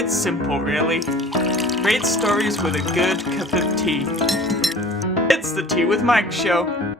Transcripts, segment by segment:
It's simple, really. Great stories with a good cup of tea. It's the Tea with Mike show.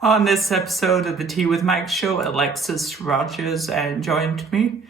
On this episode of the Tea with Mike show, Alexis Rodgers joined me.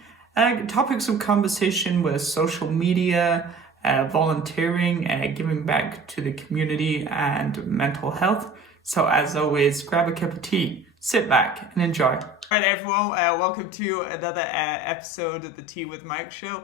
Topics of conversation were social media, volunteering, giving back to the community, and mental health. So as always, grab a cup of tea, sit back, and enjoy. All right, everyone, welcome to another episode of the Tea with Mike show.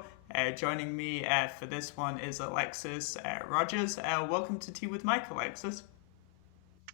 Joining me for this one is Alexis Rodgers. Welcome to Tea with Mike, Alexis.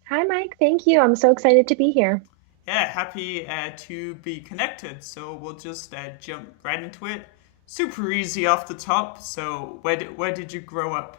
Hi, Mike. Thank you. I'm so excited to be here. Yeah, happy to be connected. So we'll just jump right into it. Super easy off the top. So where did you grow up?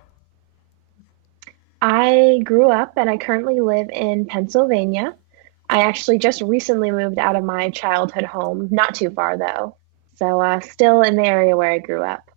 I grew up and I currently live in Pennsylvania. I actually just recently moved out of my childhood home, not too far though. So still in the area where I grew up.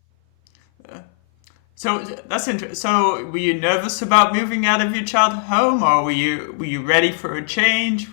So that's interesting. So were you nervous about moving out of your childhood home, or were you ready for a change?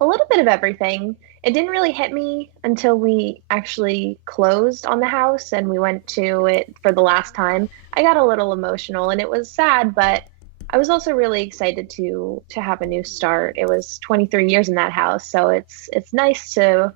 A little bit of everything. It didn't really hit me until we actually closed on the house and we went to it for the last time. I got a little emotional and it was sad, but I was also really excited to have a new start. It was 23 years in that house, so it's nice to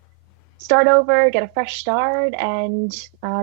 start over, get a fresh start, and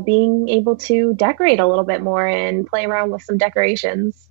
being able to decorate a little bit more and play around with some decorations.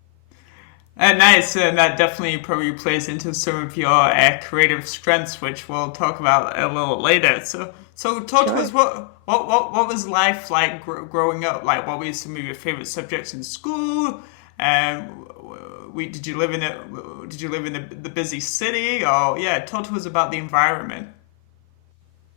Nice, and that definitely probably plays into some of your creative strengths, which we'll talk about a little later. So talk to Sure. us. What was life like growing up? Like, what were some of your favorite subjects in school? Did you live in the busy city? Or yeah, talk to us about the environment.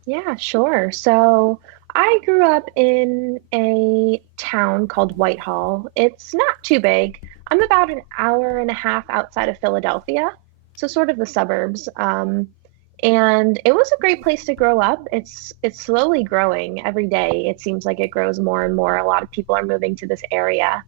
Yeah, sure. So I grew up in a town called Whitehall. It's not too big. I'm about an hour and a half outside of Philadelphia, so sort of the suburbs. And it was a great place to grow up. It's slowly growing every day. It seems like it grows more and more. A lot of people are moving to this area.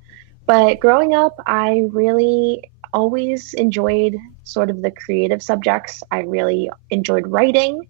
But growing up, I really always enjoyed sort of the creative subjects. I really enjoyed writing.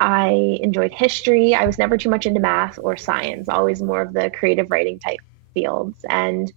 I enjoyed history. I was never too much into math or science, always more of the creative writing type fields. And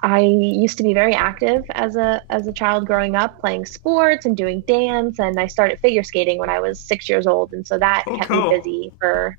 I used to be very active as a child growing up, playing sports and doing dance. And I started figure skating when I was 6 years old. And so that Oh, kept me cool. busy for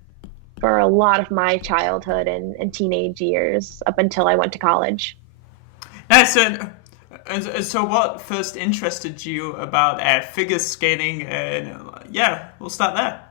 a lot of my childhood and teenage years up until I went to college. Nice. And so, what first interested you about figure skating? And yeah, we'll start there.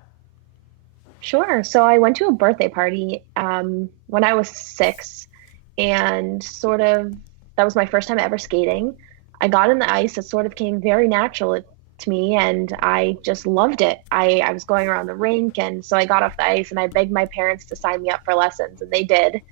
Sure. So I went to a birthday party when I was 6, and sort of that was my first time ever skating. I got in the ice. It sort of came very natural to me, and I just loved it. I was going around the rink, and so I got off the ice and I begged my parents to sign me up for lessons, and they did.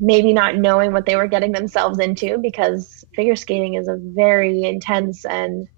Maybe not knowing what they were getting themselves into because figure skating is a very intense and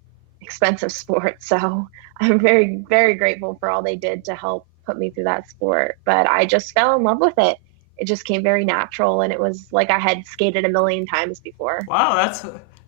expensive sport. So I'm very, very grateful for all they did to help put me through that sport. But I just fell in love with it. It just came very natural, and it was like I had skated a million times before. Wow,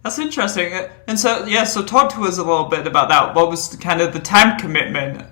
that's interesting. And so yeah, so talk to us a little bit about that. What was kind of the time commitment?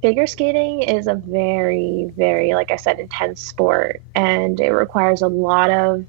Figure skating is a very, very, like I said, intense sport, and it requires a lot of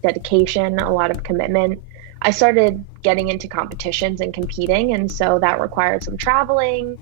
dedication, a lot of commitment. I started getting into competitions and competing, and so that required some traveling.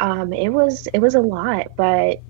It was a lot, but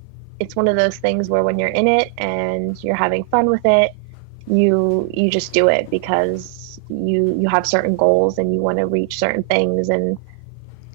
it's one of those things where when you're in it and you're having fun with it, you just do it because you have certain goals and you want to reach certain things. And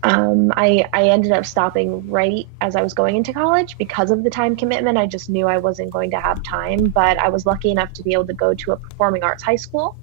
I ended up stopping right as I was going into college because of the time commitment. I just knew I wasn't going to have time, but I was lucky enough to be able to go to a performing arts high school.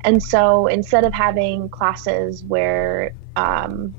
And so instead of having classes where some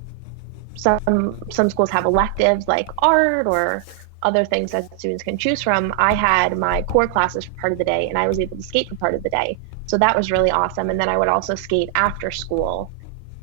schools have electives like art or other things that students can choose from, I had my core classes for part of the day and I was able to skate for part of the day. So that was really awesome. And then I would also skate after school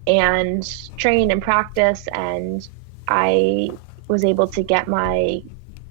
and train and practice. And I was able to get my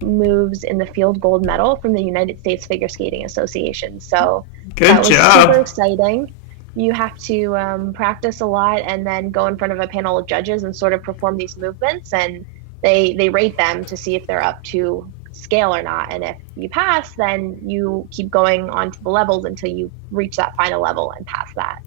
moves in the field gold medal from the United States Figure Skating Association. So Good that was super job. exciting. You have to practice a lot and then go in front of a panel of judges and sort of perform these movements. And they rate them to see if they're up to scale or not. And if you pass, then you keep going on to the levels until you reach that final level and pass that.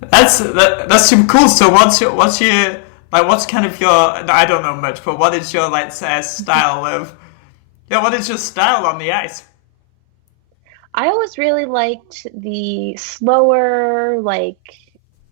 That's super cool. So what's your like what's kind of your I don't know much, but what is your like style of what is your style on the ice? I always really liked the slower, like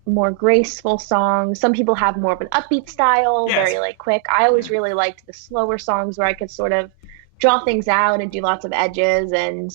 more graceful songs. Some people have more of an upbeat style, very Yes. like quick. I always really liked the slower songs where I could sort of draw things out and do lots of edges and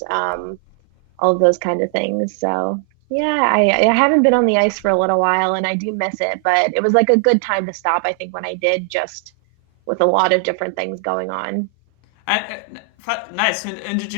all of those kind of things. So yeah, I haven't been on the ice for a little while and I do miss it, but it was like a good time to stop, I think, when I did, just with a lot of different things going on. Nice. And did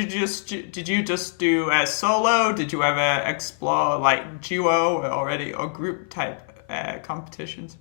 you just do a solo? Did you ever explore like duo already or group type competitions?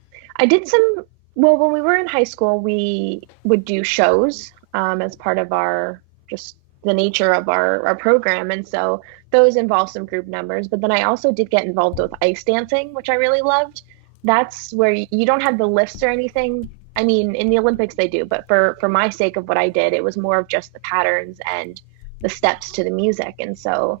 I did some, well, when we were in high school, we would do shows as part of our just the nature of our program. And so those involve some group numbers. But then I also did get involved with ice dancing, which I really loved. That's where you don't have the lifts or anything. I mean, in the Olympics they do, but for my sake of what I did, it was more of just the patterns and the steps to the music. And so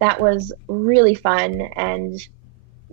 that was really fun. And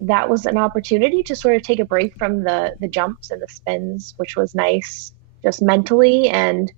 that was an opportunity to sort of take a break from the jumps and the spins, which was nice just mentally and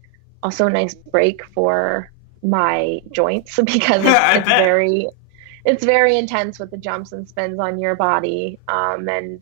also a nice break for my joints because it's I it's bet. very intense with the jumps and spins on your body. And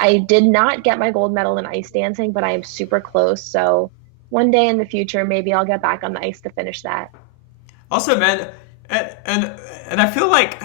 I did not get my gold medal in ice dancing, but I am super close. So one day in the future, maybe I'll get back on the ice to finish that. Also, man, and I feel like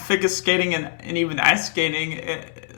figure skating and even ice skating,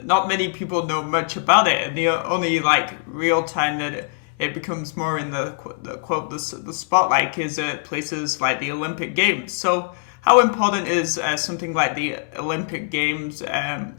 not many people know much about it. And the only like real time that it becomes more in the spotlight is at places like the Olympic Games. So, how important is something like the Olympic Games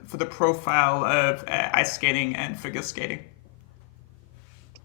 for the profile of ice skating and figure skating?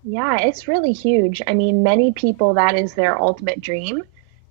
Yeah, it's really huge. I mean, many people, that is their ultimate dream.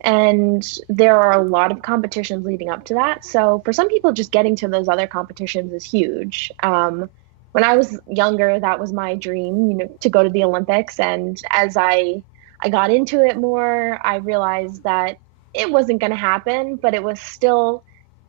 And there are a lot of competitions leading up to that. So for some people, just getting to those other competitions is huge. When I was younger, that was my dream, to go to the Olympics. And as I got into it more, I realized that it wasn't going to happen, but it was still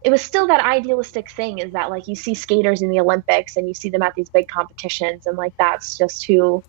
that idealistic thing is that like you see skaters in the Olympics and you see them at these big competitions and like that's just who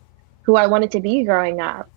I wanted to be growing up.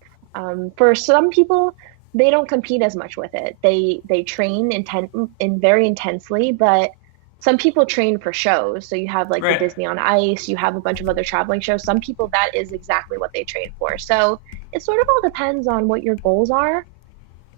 For some people, they don't compete as much with it. They train in very intensely, but some people train for shows. So you have like the Right. Disney on Ice, you have a bunch of other traveling shows. Some people that is exactly what they train for. So it sort of all depends on what your goals are,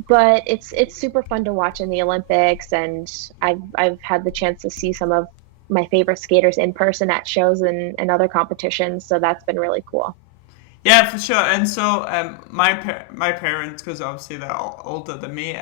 but it's super fun to watch in the Olympics and I've had the chance to see some of my favorite skaters in person at shows and other competitions. So that's been really cool. Yeah, for sure. And so my parents, because obviously they're all older than me,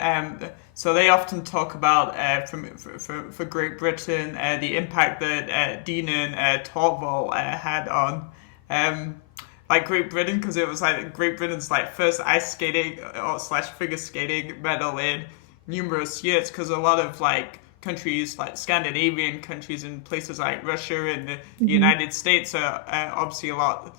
so they often talk about for Great Britain the impact that Dean and Torval had on um, like Great Britain, because it was like Great Britain's like first ice skating or slash figure skating medal in numerous years, because a lot of like countries like Scandinavian countries and places like Russia and the Mhm. United States are obviously a lot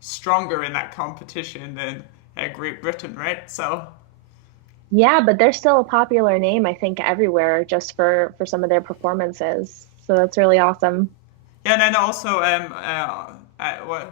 stronger in that competition than Great Britain, right? So Yeah, but they're still a popular name, I think, everywhere just for some of their performances. So that's really awesome. yeah, and then also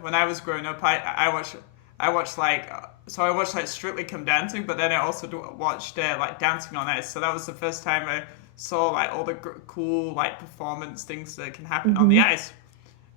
when I was growing up, I watched like so I watched like Strictly Come Dancing, but then I also watched like Dancing on Ice. So that was the first time I saw like all the cool like performance things that can happen on the Hmm. ice.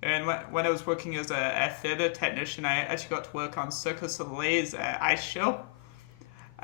And when I was working as a theater technician, I actually got to work on Circus Soleil's ice show.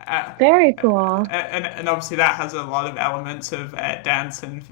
Uh, Very cool. and obviously that has a lot of elements of dance and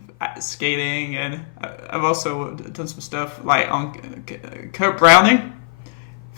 skating, and I've also done some stuff like on Kurt Browning.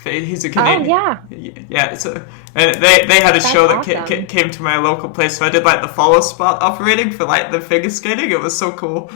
He's a Oh Canadian. yeah, Yeah, so they had a that's show that awesome. came to my local place, so I did like the follow spot operating for like the figure skating. It was so cool,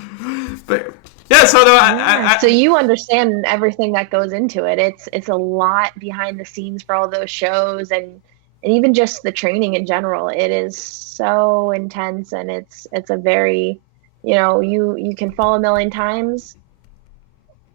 but yeah. So no, Yeah, so you understand everything that goes into it. It's a lot behind the scenes for all those shows and even just the training in general. It is so intense and it's a very, you can fall a million times,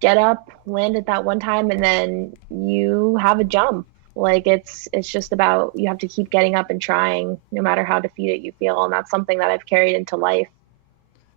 get up, land at that one time, and then you have a jump. Like it's just about you have to keep getting up and trying no matter how defeated you feel, and that's something that I've carried into life.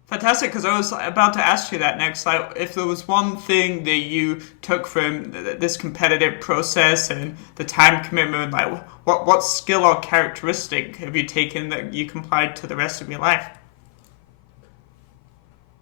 Fantastic, because I was about to ask you that next. Like, if there was one thing that you took from this competitive process and the time commitment, like, what skill or characteristic have you taken that you applied to the rest of your life?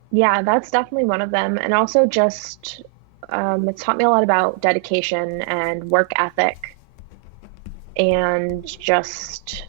Yeah, that's definitely one of them. And also just it's taught me a lot about dedication and work ethic and just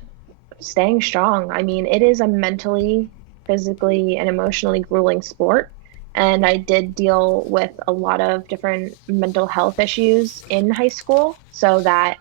staying strong. I mean, it is a mentally, physically, and emotionally grueling sport. And I did deal with a lot of different mental health issues in high school, so that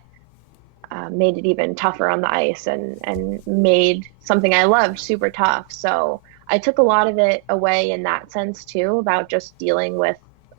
made it even tougher on the ice and made something I loved super tough. So I took a lot of it away in that sense too, about just dealing with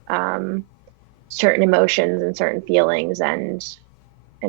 um, certain emotions and certain feelings and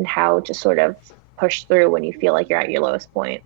how to sort of push through when you feel like you're at your lowest point.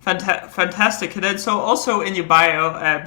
Fantastic. And then, so also in your bio,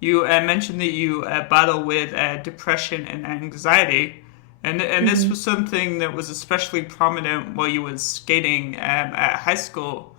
you mentioned that you battle with depression and anxiety, and this Mhm. was something that was especially prominent while you were skating at high school.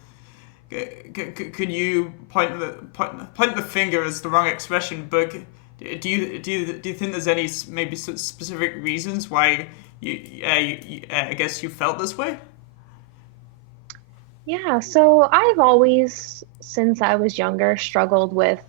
Could you point the finger is the wrong expression, but do you think there's any maybe specific reasons why I guess you felt this way? Yeah, so I've always, since I was younger, struggled with,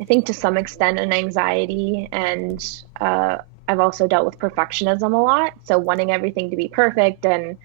I think to some extent, an anxiety, and I've also dealt with perfectionism a lot. So wanting everything to be perfect and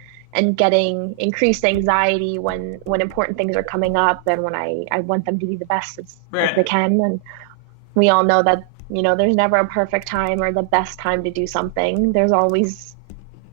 getting increased anxiety when important things are coming up and when I want them to be the best as they Right. can. And we all know that, there's never a perfect time or the best time to do something. There's always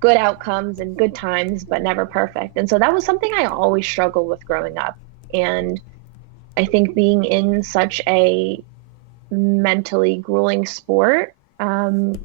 good outcomes and good times, but never perfect. And so that was something I always struggled with growing up. And I think being in such a mentally grueling sport, I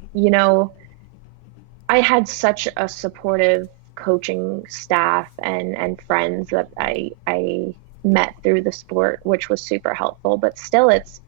had such a supportive coaching staff and friends that I met through the sport, which was super helpful. But still, it's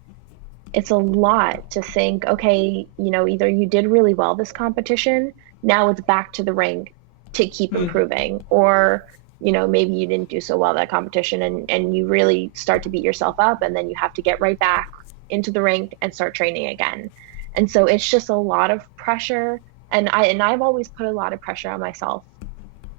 a lot to think, okay, either you did really well this competition, now it's back to the rink to keep Hmm. improving, or maybe you didn't do so well that competition and you really start to beat yourself up, and then you have to get right back into the rink and start training again. And so it's just a lot of pressure, and I've always put a lot of pressure on myself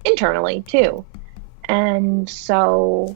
internally too. And so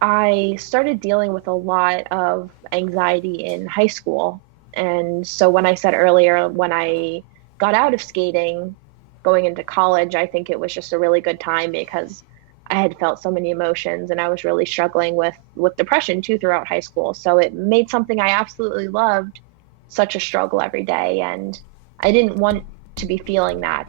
I started dealing with a lot of anxiety in high school. And so when I said earlier, when I got out of skating, going into college, I think it was just a really good time because I had felt so many emotions and I was really struggling with depression too throughout high school. So it made something I absolutely loved such a struggle every day. And I didn't want to be feeling that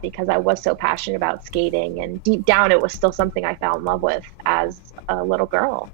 because I was so passionate about skating. And deep down, it was still something I fell in love with as a little girl.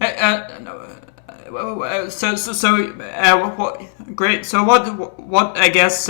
No, what, great. So what I guess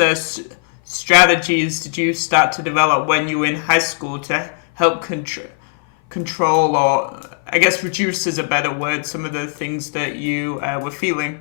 strategies did you start to develop when you were in high school to help control, or I guess reduce is a better word, some of the things that you were feeling?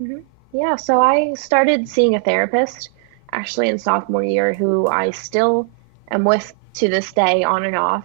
Mhm. Yeah, so I started seeing a therapist actually in sophomore year who I still am with to this day on and off.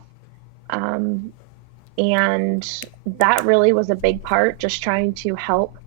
Um, and that really was a big part, just trying to help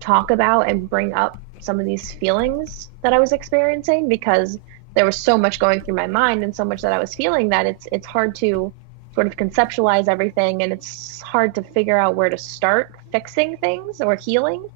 talk about and bring up some of these feelings that I was experiencing because there was so much going through my mind and so much that I was feeling that it's hard to sort of conceptualize everything, and it's hard to figure out where to start fixing things or healing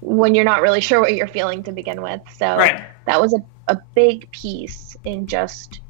when you're not really sure what you're feeling to begin with. So Right. that was a big piece in just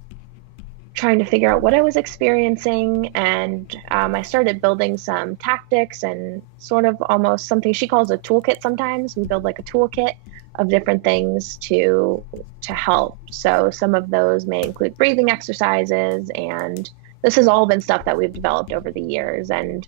trying to figure out what I was experiencing. And I started building some tactics and sort of almost something she calls a toolkit sometimes. We build like a toolkit of different things to help. So some of those may include breathing exercises, and this has all been stuff that we've developed over the years, and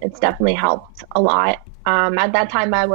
it's definitely helped a lot. At that time, I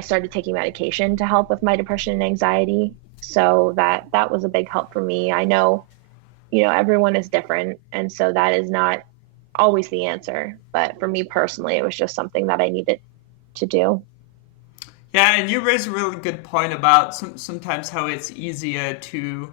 started taking medication to help with my depression and anxiety. So that was a big help for me. I know, everyone is different, and so that is not always the answer. But for me personally, it was just something that I needed to do. Yeah, and you raise a really good point about sometimes how it's easier to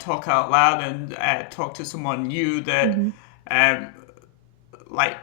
talk out loud and talk to someone new that Hmm. um, like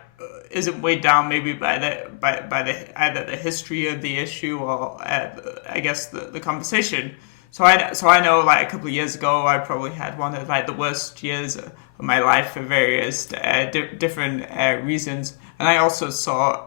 isn't weighed down maybe by the either the history of the issue or I guess the conversation. So I know like a couple of years ago I probably had one of like the worst years of my life for various different reasons, and I also saw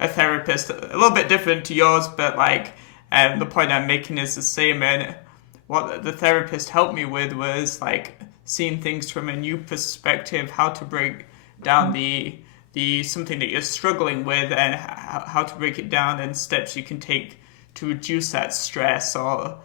a therapist a little bit different to yours, but like the point I'm making is the same. And what the therapist helped me with was like seeing things from a new perspective, how to break down the something that you're struggling with, and how to break it down, and steps you can take to reduce that stress or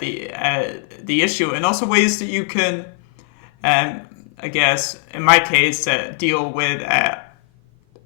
the issue, and also ways that you can, um, I guess, in my case, deal with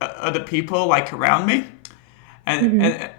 other people like around me, and Hmm. and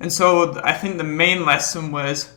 and so I think the main lesson was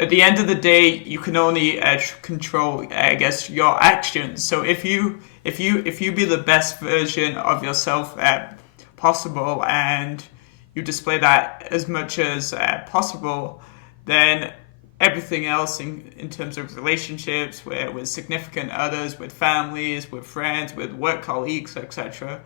at the end of the day, you can only control, I guess, your actions. So if you be the best version of yourself possible, and you display that as much as possible, then everything else in terms of relationships, with significant others, with families, with friends, with work colleagues, etc.,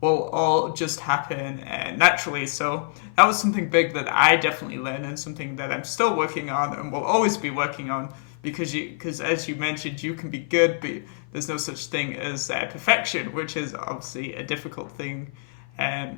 will all just happen naturally. So that was something big that I definitely learned, and something that I'm still working on and will always be working on, because as you mentioned, you can be good, but there's no such thing as perfection, which is obviously a difficult thing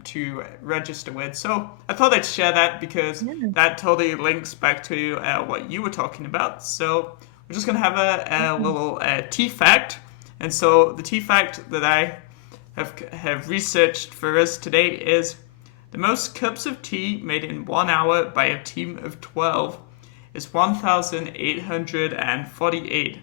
to register with. So I thought I'd share that because Yeah. that totally links back to what you were talking about. So we're just going to have a Mhm. little tea fact. And so the tea fact that I have researched for us today is the most cups of tea made in 1 hour by a team of 12 is 1,848,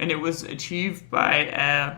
and it was achieved by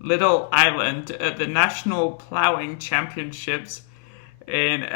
Little Island at the National Plowing Championships in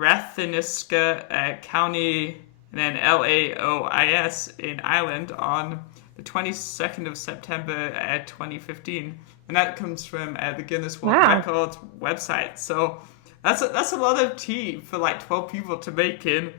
Rathiniska County, and then Laois in Ireland on the 22nd of September 2015. And that comes from the Guinness World Wow, Records website. So that's a lot of tea for like 12 people to make in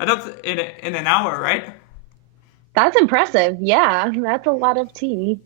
I don't in an hour, right? that's impressive. Yeah, that's a lot of tea.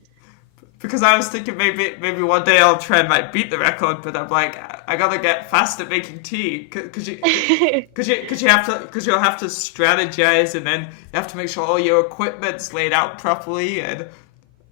Because I was thinking maybe one day I'll try and like beat the record, but I'm like I gotta get fast at making tea because you'll have to strategize, and then you have to make sure all your equipment's laid out properly. And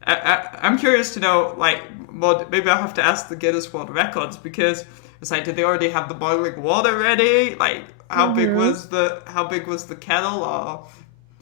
I'm curious to know like more. Maybe I'll have to ask the Guinness World Records, because it's like, did they already have the boiling water ready? Like Hmm. how big was the kettle? Or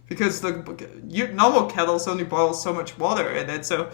because normal kettles only boil so much water in it, so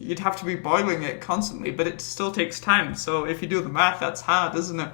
you'd have to be boiling it constantly, but it still takes time. So if you do the math, that's hard, isn't it?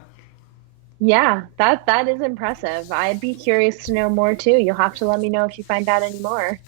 Yeah, that is impressive. I'd be curious to know more too. You'll have to let me know if you find out any more.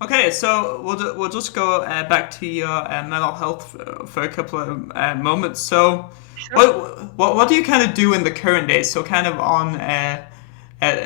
Okay, so we'll just go back to your mental health for a couple of moments. So, Sure. what do you kind of do in the current day? So, kind of on a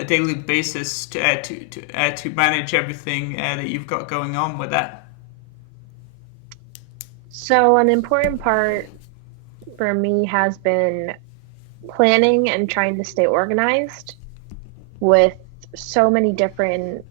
daily basis to manage everything that you've got going on with that. So, an important part for me has been planning and trying to stay organized with so many different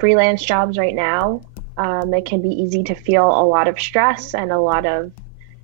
freelance jobs right now. It can be easy to feel a lot of stress and a lot of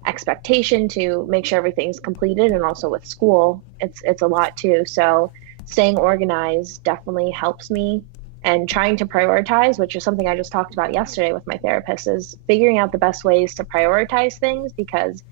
expectation to make sure everything's completed, and also with school, it's a lot too. So staying organized definitely helps me, and trying to prioritize, which is something I just talked about yesterday with my therapist, is figuring out the best ways to prioritize things, because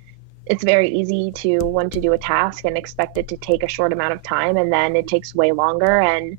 it's very easy to want to do a task and expect it to take a short amount of time, and then it takes way longer, and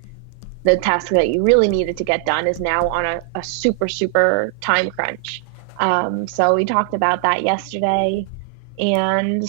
the task that you really needed to get done is now on a super, super time crunch. So we talked about that yesterday. And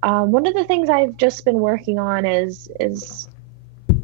one of the things I've just been working on is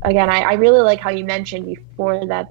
again, I really like how you mentioned before that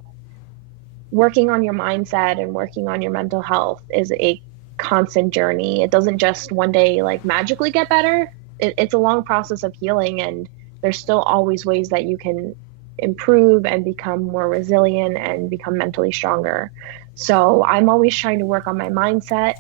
working on your mindset and working on your mental health is a constant journey. It doesn't just one day like magically get better. It's a long process of healing, and there's still always ways that you can improve and become more resilient and become mentally stronger. So I'm always trying to work on my mindset.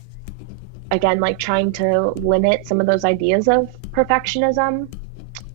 Again, like trying to limit some of those ideas of perfectionism,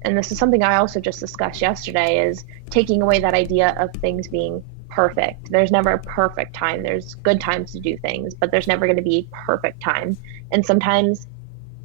and this is something I also just discussed yesterday, is taking away that idea of things being perfect. There's never a perfect time. There's good times to do things, but there's never going to be perfect time. And sometimes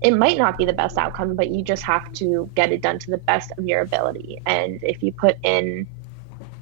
it might not be the best outcome, but you just have to get it done to the best of your ability. And if you put in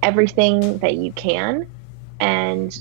everything that you can and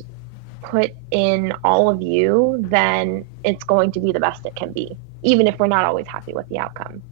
put in all of you, then it's going to be the best it can be, even if we're not always happy with the outcome.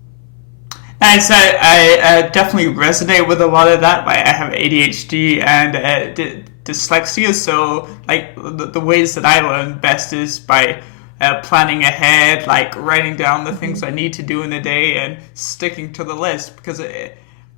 Nice. I definitely resonate with a lot of that. I have ADHD and dyslexia, so like the ways that I learn best is by planning ahead, like writing down the things Mhm. I need to do in a day and sticking to the list because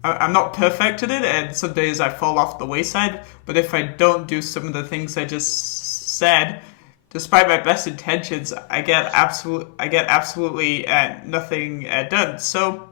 I'm not perfect at it, and some days I fall off the wayside. But if I don't do some of the things I just said, despite my best intentions, I get absolutely nothing done. So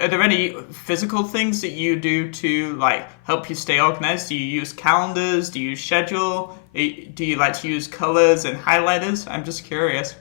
are there any physical things that you do to like help you stay organized? Do you use calendars? Do you schedule? Do you like to use colors and highlighters? I'm just curious.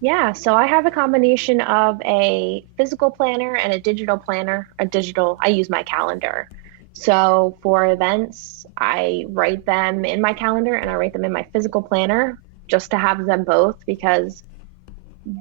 Yeah, so I have a combination of a physical planner and a digital planner. I use my calendar. So for events, I write them in my calendar and I write them in my physical planner just to have them both, because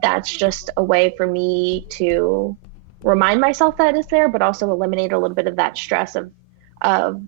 that's just a way for me to remind myself that it's there, but also eliminate a little bit of that stress of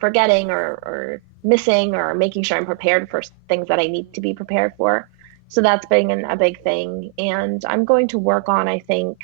forgetting or missing or making sure I'm prepared for things that I need to be prepared for. So that's been a big thing. And I'm going to work on, I think,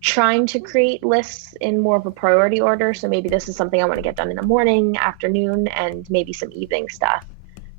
trying to create lists in more of a priority order. So maybe this is something I want to get done in the morning, afternoon, and maybe some evening stuff.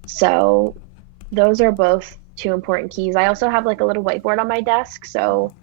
So those are both two important keys. I also have like a little whiteboard on my desk. So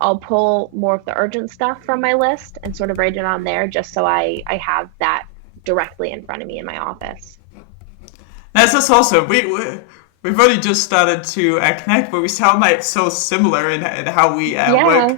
I'll pull more of the urgent stuff from my list and sort of write it on there just so I have that directly in front of me in my office. That's awesome. We've only just started to connect, but we sound like so similar in how we Yeah.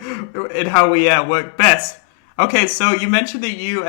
work best. Okay, so you mentioned that you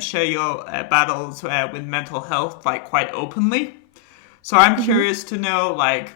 share your battles with mental health like quite openly. So I'm hmm curious to know, like,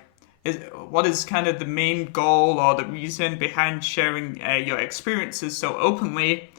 what is kind of the main goal or the reason behind sharing your experiences so openly,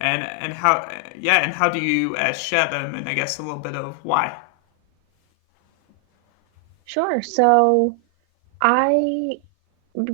and how and how do you share them, and I guess a little bit of why. Sure. So I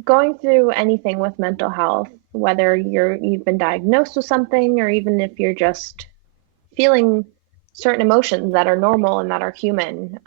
going through anything with mental health, whether you've been diagnosed with something or even if you're just feeling certain emotions that are normal and that are human,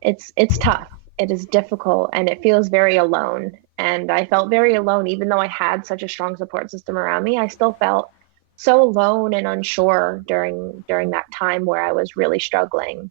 it's tough. It is difficult and it feels very alone. And I felt very alone, even though I had such a strong support system around me. I still felt so alone and unsure during that time where I was really struggling.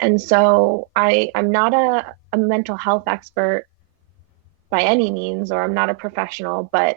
And so I'm not a mental health expert by any means, or I'm not a professional, but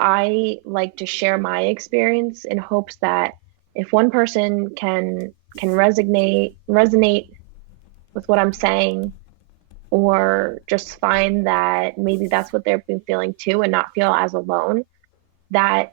I like to share my experience in hopes that if one person can resonate with what I'm saying, or just find that maybe that's what they've been feeling too and not feel as alone, that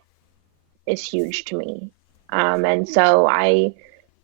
is huge to me. And so I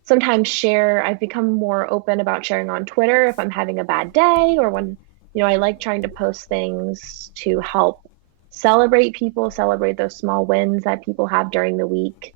sometimes share, I've become more open about sharing on Twitter if I'm having a bad day, or when, I like trying to post things to help celebrate people, celebrate those small wins that people have during the week.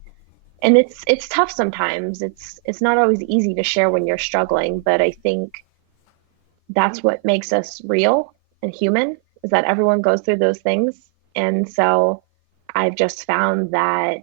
And it's tough sometimes. It's not always easy to share when you're struggling, but I think that's what makes us real and human, is that everyone goes through those things. And so I've just found that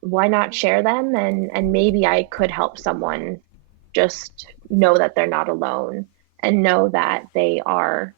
why not share them, and maybe I could help someone just know that they're not alone and know that they are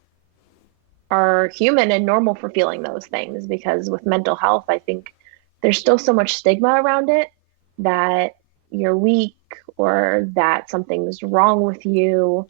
human and normal for feeling those things, because with mental health I think there's still so much stigma around it, that you're weak or that something's wrong with you.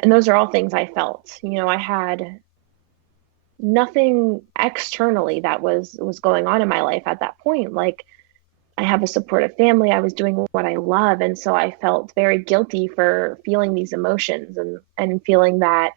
And those are all things I felt. I had nothing externally that was going on in my life at that point. Like, I have a supportive family. I was doing what I love. And so I felt very guilty for feeling these emotions and feeling that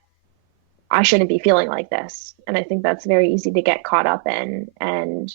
I shouldn't be feeling like this. And I think that's very easy to get caught up in. And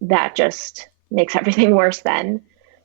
that just makes everything worse then.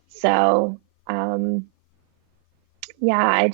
So, yeah,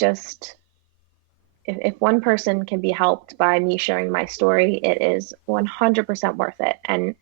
if one person can be helped by me sharing my story, it is 100% worth it. And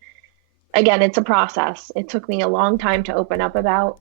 again, it's a process. It took me a long time to open up about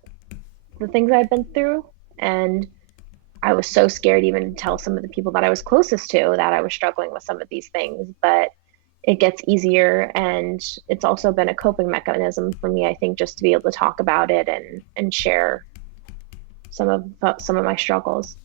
the things I've been through. And I was so scared even to tell some of the people that I was closest to that I was struggling with some of these things. But it gets easier, and it's also been a coping mechanism for me, I think, just to be able to talk about it and share some of my struggles.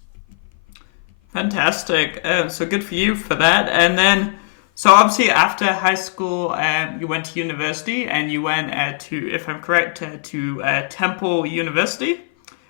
Fantastic. So good for you for that. And then, so obviously after high school, you went to university and you went to, if I'm correct, to Temple University,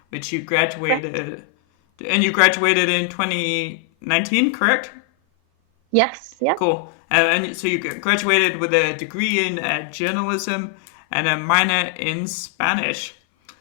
which you Correct? graduated, and you graduated in 2019, correct? Yes, yep. Cool. And so you graduated with a degree in journalism and a minor in Spanish.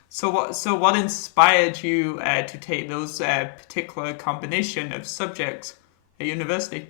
So what inspired you to take those particular combination of subjects at university?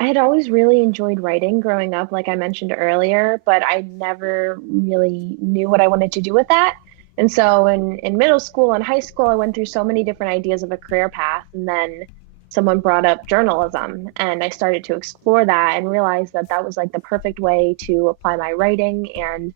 I had always really enjoyed writing growing up, like I mentioned earlier, but I never really knew what I wanted to do with that. And so in middle school and high school, I went through so many different ideas of a career path. And then someone brought up journalism, and I started to explore that and realized that that was like the perfect way to apply my writing. And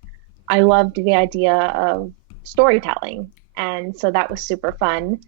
I loved the idea of storytelling. And so that was super fun.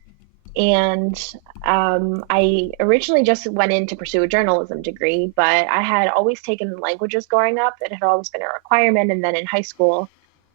And I originally just went in to pursue a journalism degree, but I had always taken languages growing up. It had always been a requirement. And then in high school,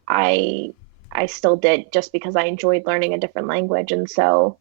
I I still did just because I enjoyed learning a different language. And so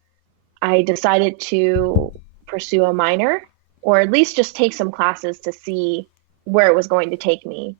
I decided to pursue a minor, or at least just take some classes to see where it was going to take me.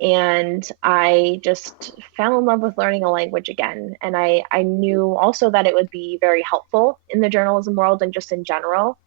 And I just fell in love with learning a language again. And I knew also that it would be very helpful in the journalism world and just in general.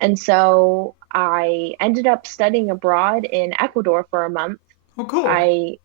And so I ended up studying abroad in Ecuador for a month. Oh, cool. I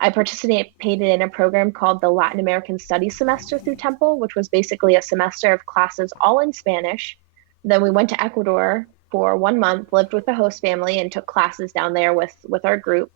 I participated in a program called the Latin American Studies Semester through Temple, which was basically a semester of classes all in Spanish. Then we went to Ecuador for 1 month, lived with the host family, and took classes down there with our group.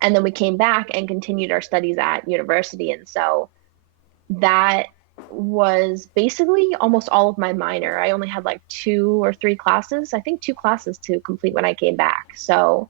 And then we came back and continued our studies at university. And so that was basically almost all of my minor. I only had like 2 or 3 classes, I think 2 classes to complete when I came back. So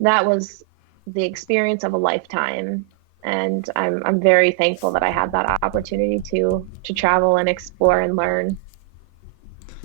that was the experience of a lifetime. And I'm very thankful that I had that opportunity to travel and explore and learn.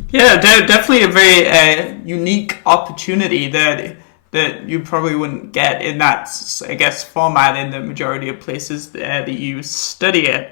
Yeah, definitely a very unique opportunity that you probably wouldn't get in that, I guess, format in the majority of places that you study it.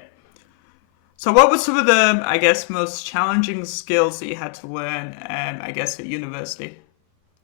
So, what were some of the, I guess, most challenging skills that you had to learn, I guess, at university,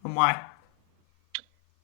and why?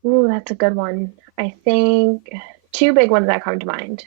Ooh, that's a good one. I think two big ones that come to mind.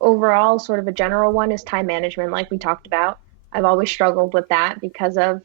Overall, sort of a general one is time management, like we talked about. I've always struggled with that because of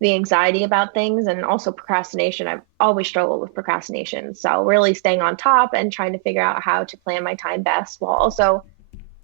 the anxiety about things and also procrastination. I've always struggled with procrastination. So, really staying on top and trying to figure out how to plan my time best while also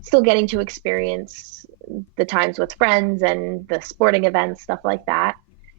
still getting to experience the times with friends and the sporting events, stuff like that.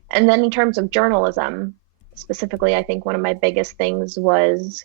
And then in terms of journalism, specifically, I think one of my biggest things was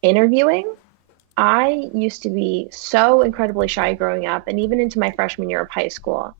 interviewing. I used to be so incredibly shy growing up, and even into my freshman year of high school.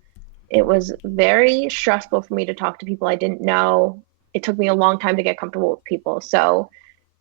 It was very stressful for me to talk to people I didn't know. It took me a long time to get comfortable with people. So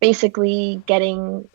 basically, getting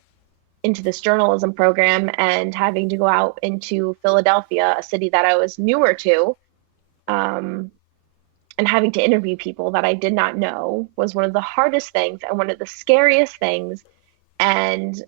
into this journalism program and having to go out into Philadelphia, a city that I was newer to, um, and having to interview people that I did not know was one of the hardest things and one of the scariest things. And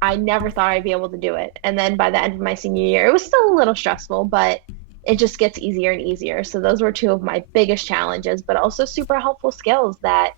I never thought I'd be able to do it. And then by the end of my senior year, it was still a little stressful, but it just gets easier and easier. So those were two of my biggest challenges, but also super helpful skills that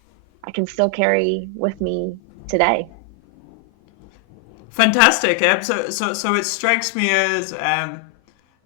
I can still carry with me today. Fantastic. So it strikes me as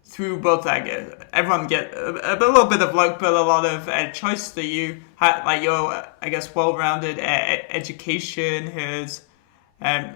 through both, I guess, everyone get a little bit of luck, but a lot of choice that you had, like your, I guess, well-rounded education has um,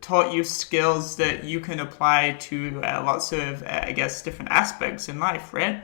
taught you skills that you can apply to lots of, I guess, different aspects in life, right?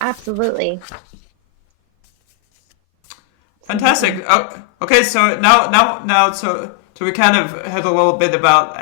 Absolutely. Fantastic. Absolutely. Oh, okay, so so we kind of heard a little bit about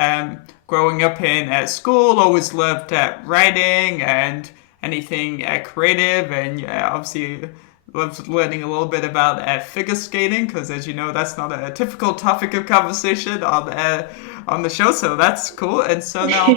growing up in school. Always loved writing and anything creative, and obviously Love learning a little bit about figure skating because, as you know, that's not a typical topic of conversation on the show. So that's cool. And so now,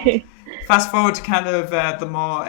fast forward to kind of the more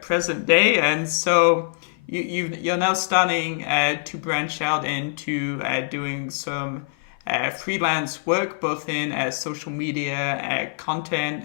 present day, and so you're now starting to branch out into doing some freelance work, both in social media, content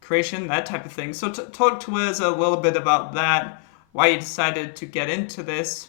creation, that type of thing. So talk to us a little bit about that, why you decided to get into this.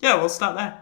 Yeah, we'll start there.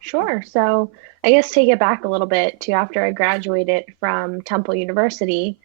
Sure. So I guess take it back a little bit to after I graduated from Temple University,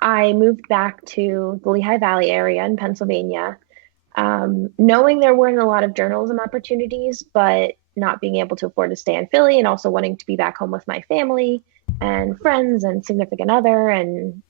I moved back to the Lehigh Valley area in Pennsylvania, knowing there weren't a lot of journalism opportunities, but not being able to afford to stay in Philly and also wanting to be back home with my family and friends and significant other. And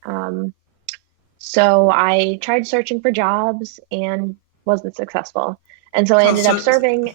so I tried searching for jobs and wasn't successful. And so I So, ended up so, serving.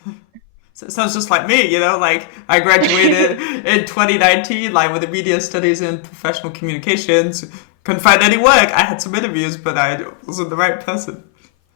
so it sounds just like me, like I graduated in 2019, like with the media studies and professional communications. Couldn't find any work. I had some interviews, but I wasn't the right person.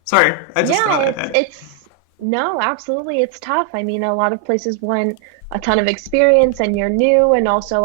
Sorry, I just thought Yeah, I'd it's add. it's no, absolutely, it's tough. I mean, a lot of places want a ton of experience and you're new, and also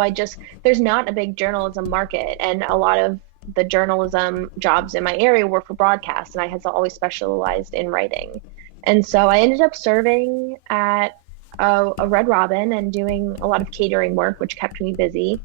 there's not a big journalism market, and a lot of the journalism jobs in my area were for broadcast, and I had always specialized in writing. And so I ended up serving at a Red Robin and doing a lot of catering work, which kept me busy.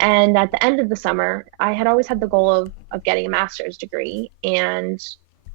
And at the end of the summer, I had always had the goal of getting a master's degree, and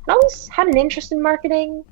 I always had an interest in marketing,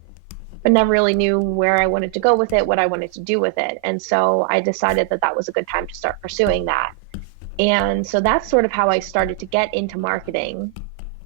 but never really knew where I wanted to go with it, what I wanted to do with it. And so I decided that that was a good time to start pursuing that. And so that's sort of how I started to get into marketing.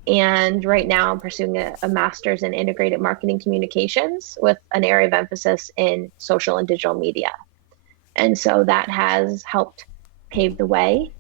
And right now I'm pursuing a master's in integrated marketing communications with an area of emphasis in social and digital media. And so that has helped pave the way.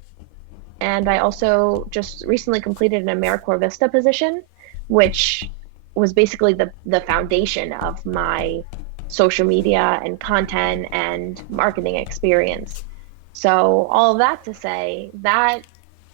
And I also just recently completed an AmeriCorps Vista position, which was basically the foundation of my social media and content and marketing experience. So all of that to say, that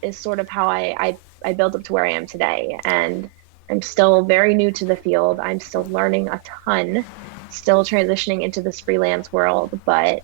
is sort of how I built up to where I am today. And I'm still very new to the field. I'm still learning a ton, still transitioning into this freelance world, but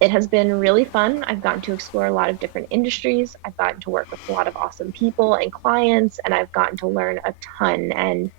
it has been really fun. I've gotten to explore a lot of different industries. I've gotten to work with a lot of awesome people and clients, and I've gotten to learn a ton. And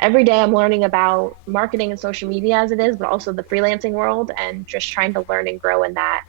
every day I'm learning about marketing and social media as it is, but also the freelancing world and just trying to learn and grow in that.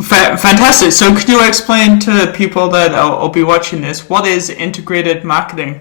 Fantastic. So, could you explain to people that will be watching this what is integrated marketing?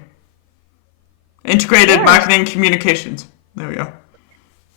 Integrated Sure. marketing communications. There we go.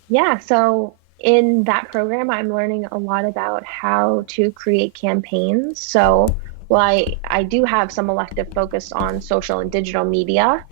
Yeah. So in that program, I'm learning a lot about how to create campaigns. So while I do have some elective focus on social and digital media,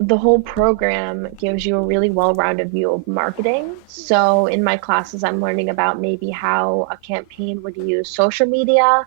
the whole program gives you a really well-rounded view of marketing. So in my classes, I'm learning about maybe how a campaign would use social media,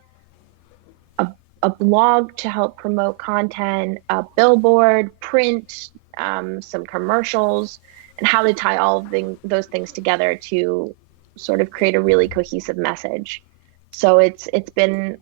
a, a blog to help promote content, a billboard, print, some commercials, and how to tie all of those things together to sort of create a really cohesive message. So it's been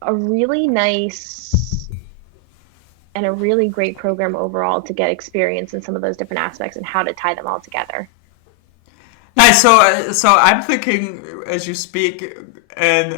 a really nice and a really great program overall to get experience in some of those different aspects and how to tie them all together. Nice. So I'm thinking as you speak and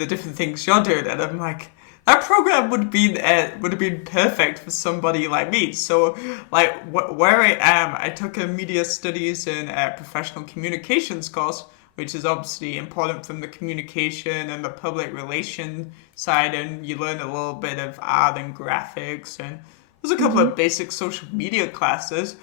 the different things you're doing, and I'm like, that program would have been perfect for somebody like me. So, like where I am, I took a media studies and professional communications course, which is obviously important from the communication and the public relation side, and you learn a little bit of art and graphics, and there's a couple Hmm. of basic social media classes,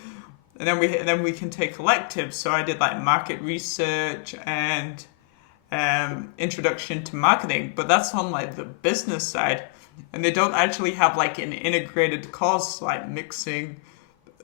and then we can take electives. So I did like market research and introduction to marketing, but that's on like the business side, and they don't actually have like an integrated course like mixing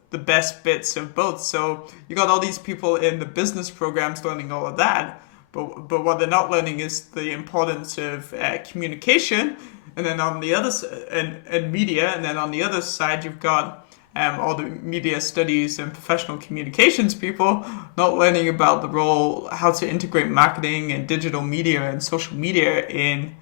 the best bits of both. So you got all these people in the business programs learning all of that, but what they're not learning is the importance of communication, and then on the other and media, and then on the other side you've got all the media studies and professional communications people not learning about the role, how to integrate marketing and digital media and social media in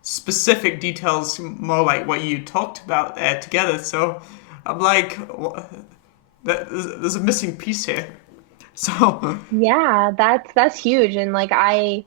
specific details, more like what you talked about together. So I'm like, there's a missing piece here. So Yeah, that's huge. And like I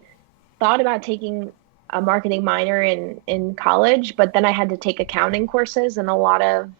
thought about taking a marketing minor in college, but then I had to take accounting courses and a lot of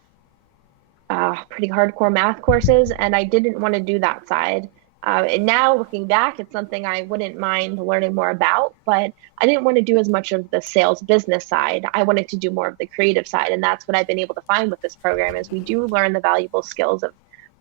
pretty hardcore math courses, and I didn't want to do that side. And now looking back, it's something I wouldn't mind learning more about, but I didn't want to do as much of the sales business side. I wanted to do more of the creative side, and that's what I've been able to find with this program is we do learn the valuable skills of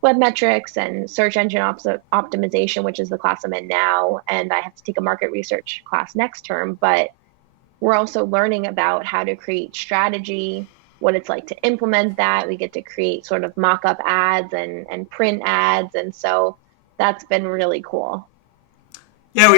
web metrics and search engine optimization, which is the class I'm in now, and I have to take a market research class next term, but we're also learning about how to create strategy, what it's like to implement that. We get to create sort of mock-up ads and print ads. And so that's been really cool. yeah,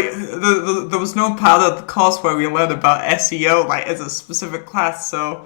there was no part of the course where we learned about SEO like as a specific class. So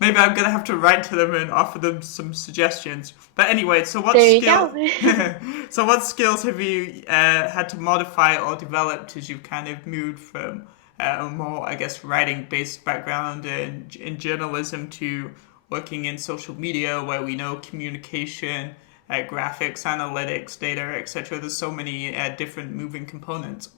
maybe I'm gonna have to write to them and offer them some suggestions. But anyway, so what There you skill? go. So what skills have you had to modify or developed as you've kind of moved from a more, I guess, writing-based background in journalism to working in social media, where we know communication, graphics, analytics, data, etc. There's so many different moving components.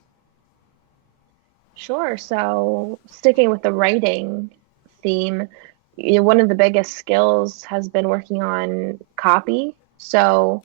Sure. So sticking with the writing theme, one of the biggest skills has been working on copy. So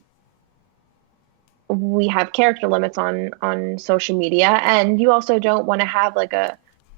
we have character limits on social media, and you also don't want to have like a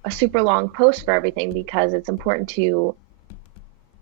super long post for everything because it's important to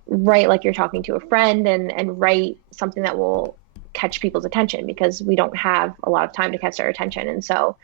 write like you're talking to a friend and write something that will catch people's attention because we don't have a lot of time to catch their attention. And so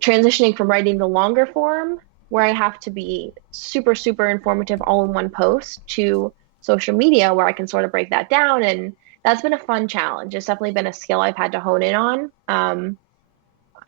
transitioning from writing the longer form where I have to be super, super informative all in one post to social media where I can sort of break that down. And that's been a fun challenge. It's definitely been a skill I've had to hone in on.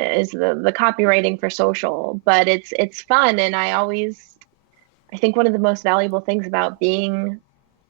Is the copywriting for social, but it's fun. And I think one of the most valuable things about being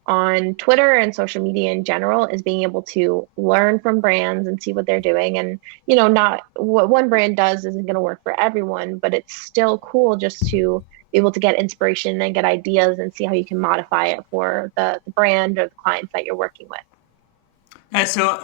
on Twitter and social media in general is being able to learn from brands and see what they're doing. And, not what one brand does isn't going to work for everyone, but it's still cool just to be able to get inspiration and get ideas and see how you can modify it for the brand or the clients that you're working with. So,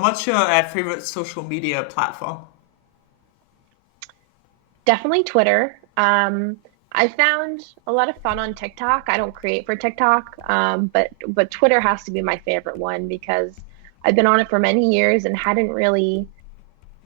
what's your favorite social media platform? Definitely Twitter. I found a lot of fun on TikTok. I don't create for TikTok, but Twitter has to be my favorite one because I've been on it for many years and hadn't really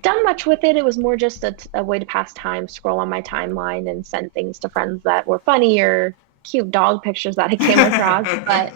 done much with it. It was more just a way to pass time, scroll on my timeline and send things to friends that were funny or cute dog pictures that I came across. But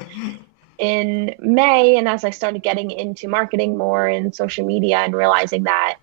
in May, and as I started getting into marketing more in social media and realizing that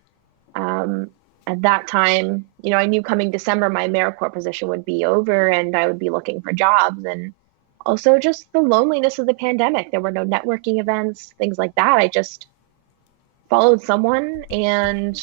um, at that time, I knew coming December, my AmeriCorps position would be over and I would be looking for jobs. And also just the loneliness of the pandemic. There were no networking events, things like that. I just followed someone and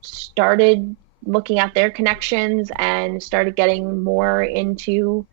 started looking at their connections and started getting more into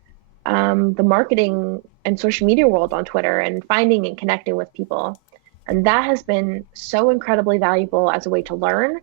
the marketing and social media world on Twitter and finding and connecting with people. And that has been so incredibly valuable as a way to learn,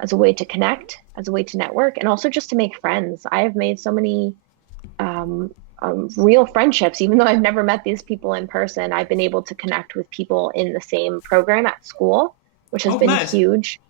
as a way to connect, as a way to network, and also just to make friends. I have made so many real friendships, even though I've never met these people in person. I've been able to connect with people in the same program at school, which has Oh, been nice. huge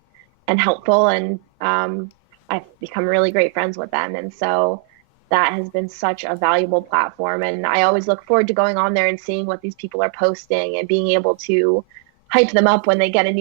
and helpful. And I've become really great friends with them. And so that has been such a valuable platform. And I always look forward to going on there and seeing what these people are posting and being able to hype them up when they get a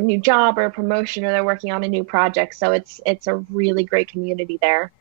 new job or a promotion or they're working on a new project. So it's a really great community there.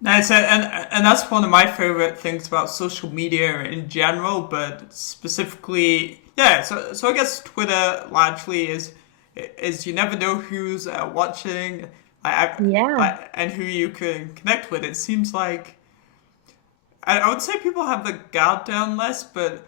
Nice, and that's one of my favorite things about social media in general, but specifically, yeah. So I guess Twitter largely is you never know who's watching, Yeah. and who you can connect with. It seems like I would say people have the guard down less, but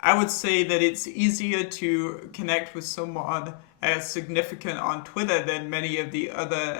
I would say that it's easier to connect with someone as significant on Twitter than many of the other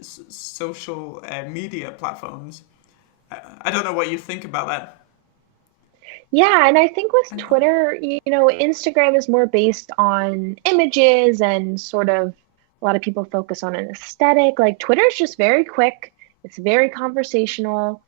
social media platforms. I don't know what you think about that. Yeah, and I think with Twitter, Instagram is more based on images and sort of a lot of people focus on an aesthetic. Like Twitter is just very quick, it's very conversational.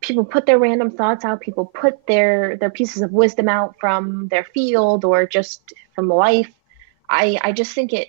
People put their random thoughts out, people put their pieces of wisdom out from their field or just from life. I just think it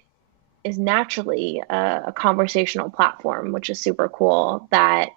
is naturally a conversational platform, which is super cool that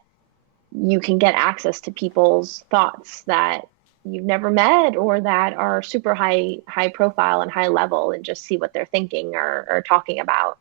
you can get access to people's thoughts that you've never met or that are super high profile and high level and just see what they're thinking or talking about.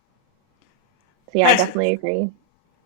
So yeah, I Nice. definitely agree.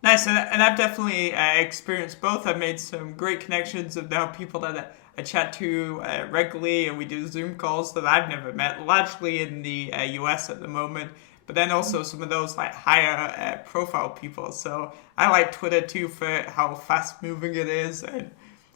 Nice, and I've definitely experienced both. I've made some great connections of now people that I chat to regularly, and we do Zoom calls that I've never met, largely in the US at the moment. But then also some of those like higher profile people. So I like Twitter too for how fast moving it is, and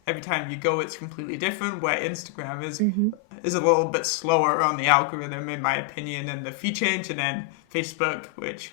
every time you go, it's completely different. Where Instagram Hmm. is a little bit slower on the algorithm, in my opinion, and the feed change, and then Facebook, which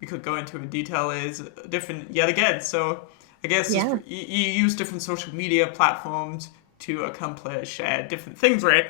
we could go into in detail, is different yet again. So I guess Yeah. you use different social media platforms to accomplish different things, right?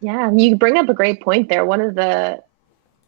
Yeah, you bring up a great point there. One of the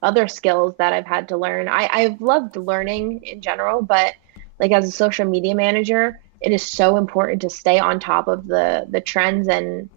other skills that I've had to learn, I've loved learning in general, but like as a social media manager, it is so important to stay on top of the trends and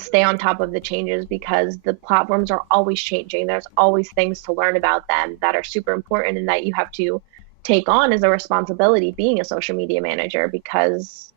stay on top of the changes because the platforms are always changing. There's always things to learn about them that are super important and that you have to take on as a responsibility being a social media manager because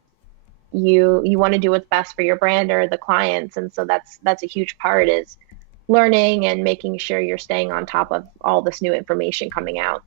you want to do what's best for your brand or the clients. And so that's a huge part is learning and making sure you're staying on top of all this new information coming out.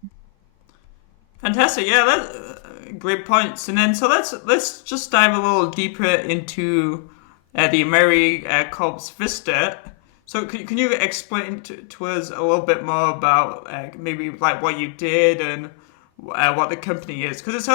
Fantastic. Yeah, that great points. And then so let's just dive a little deeper into the AmeriCorps Vista. So can you explain to us a little bit more about maybe like what you did and what the company is? Because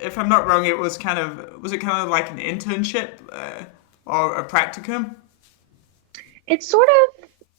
if I'm not wrong, it was it kind of like an internship or a practicum? It's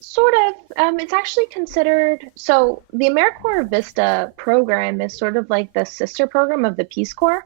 it's actually considered, so the AmeriCorps Vista program is sort of like the sister program of the Peace Corps.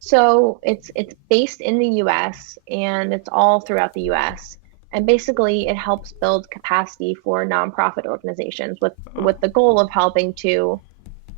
So it's based in the US and it's all throughout the US. And basically it helps build capacity for nonprofit organizations with the goal of helping to,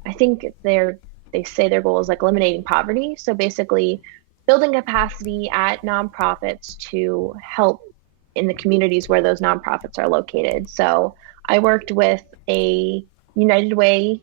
I think they say their goal is like eliminating poverty. So basically building capacity at nonprofits to help in the communities where those nonprofits are located. So I worked with a United Way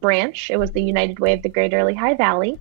branch. It was the United Way of the Greater Lehigh Valley.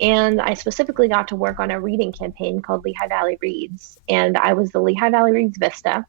And I specifically got to work on a reading campaign called Lehigh Valley Reads. And I was the Lehigh Valley Reads Vista.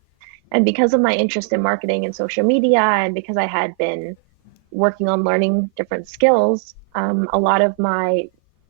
And because of my interest in marketing and social media, and because I had been working on learning different skills, a lot of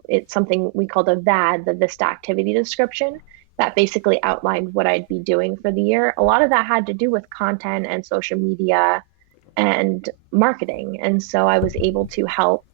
it's something we called a VAD, the Vista activity description, that basically outlined what I'd be doing for the year. A lot of that had to do with content and social media and marketing. And so I was able to help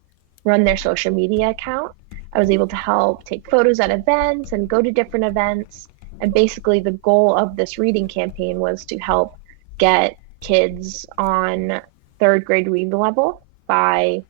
run their social media account. I was able to help take photos at events and go to different events. And basically, the goal of this reading campaign was to help get kids on third grade reading level by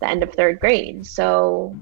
the end of third grade. So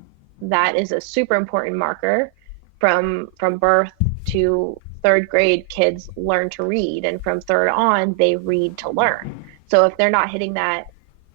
that is a super important marker from birth to third grade. Kids learn to read, and from third on they read to learn. So if they're not hitting that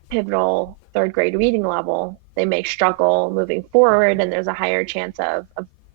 pivotal third grade reading level, they may struggle moving forward, and there's a higher chance of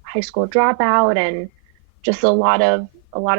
high school dropout and just a lot of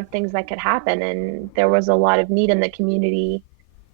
things that could happen. And there was a lot of need in the community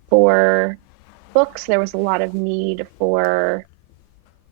for books. There was a lot of need for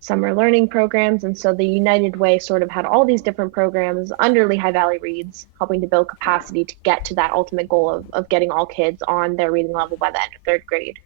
summer learning programs. And so the United Way sort of had all these different programs under Lehigh Valley Reads, helping to build capacity to get to that ultimate goal of getting all kids on their reading level by the end of third grade.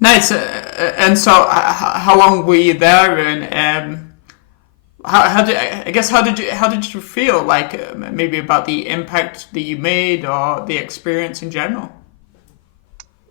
Nice. And so how long were you there? And how did I guess how did you feel like maybe about the impact that you made or the experience in general?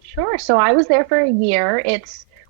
Sure. So I was there for a year.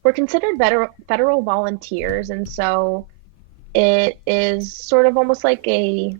We're considered federal volunteers, and so it is sort of almost like a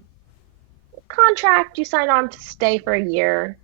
contract you sign on to stay for a year.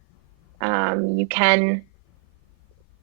You can,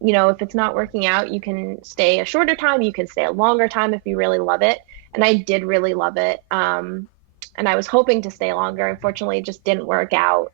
if it's not working out, you can stay a shorter time, you can stay a longer time if you really love it. And I did really love it. And I was hoping to stay longer. Unfortunately, it just didn't work out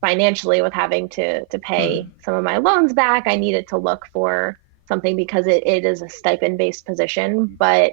financially with having to pay some of my loans back. I needed to look for something because it is a stipend based position, but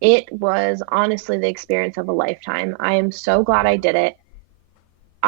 it was honestly the experience of a lifetime. I am so glad I did it.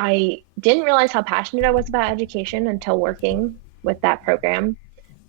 I didn't realize how passionate I was about education until working with that program.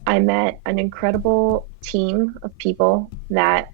I met an incredible team of people that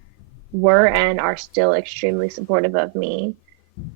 were and are still extremely supportive of me.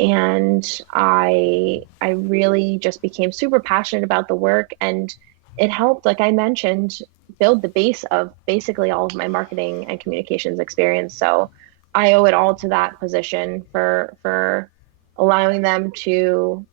And I really just became super passionate about the work, and it helped, like I mentioned, build the base of basically all of my marketing and communications experience. So I owe it all to that position for allowing them to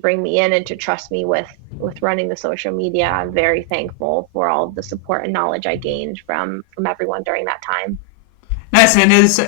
bring me in and to trust me with running the social media. I'm very thankful for all of the support and knowledge I gained from everyone during that time. Nice. And is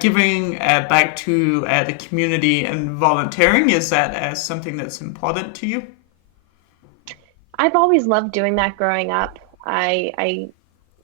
giving back to the community and volunteering, is that something that's important to you? I've always loved doing that growing up. I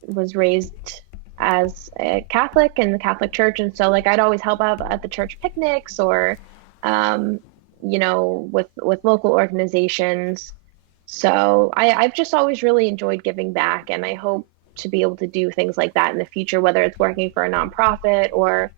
was raised as a Catholic in the Catholic Church, and so like I'd always help out at the church picnics or um, with local organizations. So I've just always really enjoyed giving back, and I hope to be able to do things like that in the future, whether it's working for a nonprofit or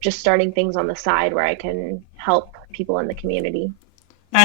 just starting things on the side where I can help people in the community.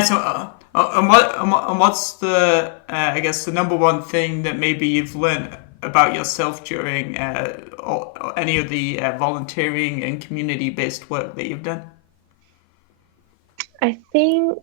So, and what's the I guess the number one thing that maybe you've learned about yourself during any of the volunteering and community based work that you've done? I think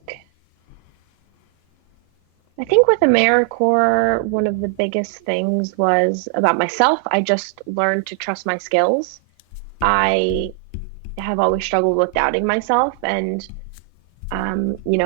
I think with AmeriCorps, one of the biggest things was about myself. I just learned to trust my skills. I have always struggled with doubting myself, and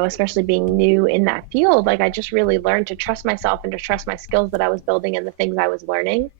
especially being new in that field, like I just really learned to trust myself and to trust my skills that I was building and the things I was learning.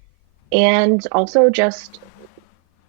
And also just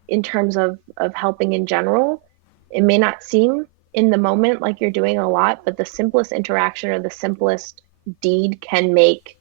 in terms of helping in general, it may not seem in the moment like you're doing a lot, but the simplest interaction or the simplest deed can make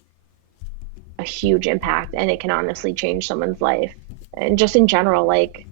a huge impact, and it can honestly change someone's life. And just in general, like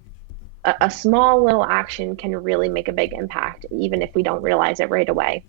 a small little action can really make a big impact, even if we don't realize it right away.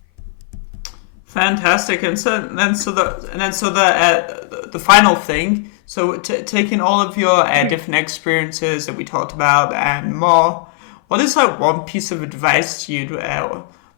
Fantastic. And so the final thing. So taking all of your different experiences that we talked about and more, what is like one piece of advice you'd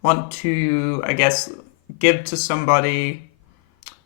want to, I guess, give to somebody?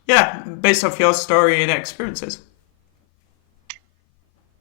Yeah, based off your story and experiences.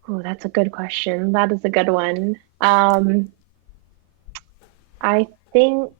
Oh, that's a good question. That is a good one. I think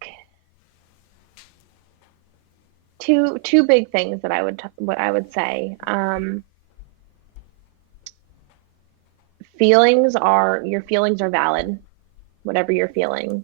two big things that what I would say. Your feelings are valid, whatever you're feeling.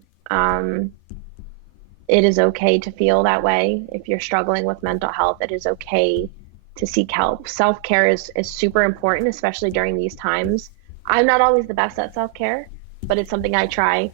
It is okay to feel that way. If you're struggling with mental health, it is okay to seek help. Self-care is super important, especially during these times. I'm not always the best at self-care, but it's something I try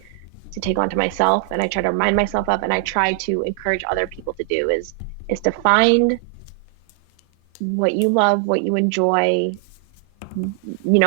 to take onto myself, and I try to remind myself of, and I try to encourage other people to do is to find what you love, what you enjoy,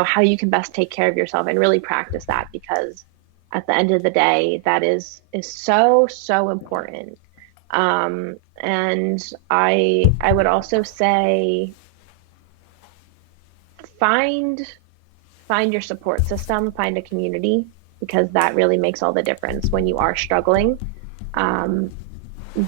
how you can best take care of yourself and really practice that, because at the end of the day, that is so, so important. And I would also say find find your support system, find a community, because that really makes all the difference when you are struggling. Um,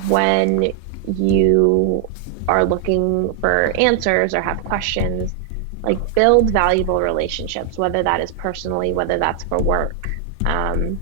when you are looking for answers or have questions, like build valuable relationships, whether that is personally, whether that's for work. Um,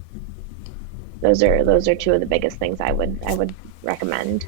those are two of the biggest things I would recommend.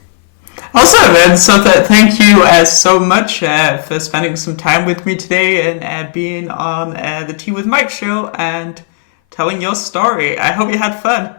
Awesome, and so thank you so much for spending some time with me today and being on the Tea with Mike show and telling your story. I hope you had fun.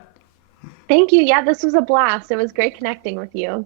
Thank you. Yeah, this was a blast. It was great connecting with you.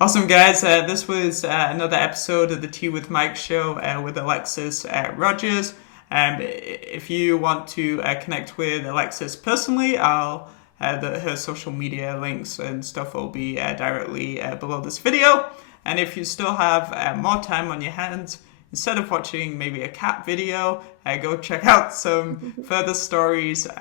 Awesome, guys. This was another episode of the Tea with Mike show with Alexis Rodgers. If you want to connect with Alexis personally, her social media links and stuff will be directly below this video. And if you still have more time on your hands, instead of watching maybe a cat video, go check out some further stories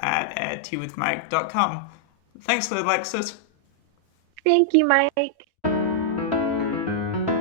at teawithmike.com. Thanks, Alexis. Thank you, Mike.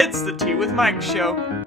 It's the Tea with Mike show.